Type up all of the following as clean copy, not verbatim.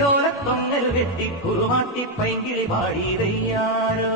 തുടിയോരത്തൊങ്ങൽ വെട്ടി കുറുമാട്ടി പൈങ്കിളി പാടിയതയ്യാരോ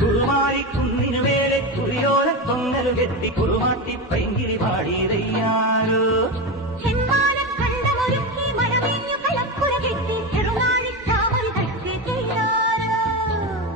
കുറുമാരിക്കുന്നിനു മേലെ തുടിയോരത്തൊങ്ങൽ വെട്ടി കുറുമാട്ടി പൈങ്കിളി പാടിയതയ്യാരോ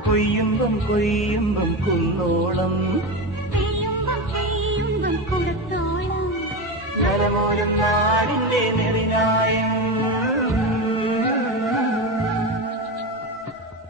കൊയ്യുമ്പം കൊയ്യുമ്പം കുന്നോളം നരമോരം നാടിന്റെ നെറിനായം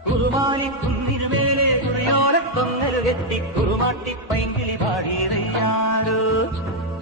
കുറുമാലി കുന്നിനു മേലെ തുഴയോരത്തൊങ്ങൽ കെട്ടി കുറുമാട്ടി പൈങ്കിളി പാടിയതയ്യാരോ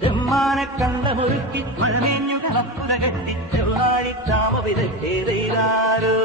ചെമ്മാന കണ്ടമൊരുക്കി മഴമേഞ്ഞു കലപ്പുര കെട്ടി ചെറുനാഴി ചാമ വിതച്ചേതാരോ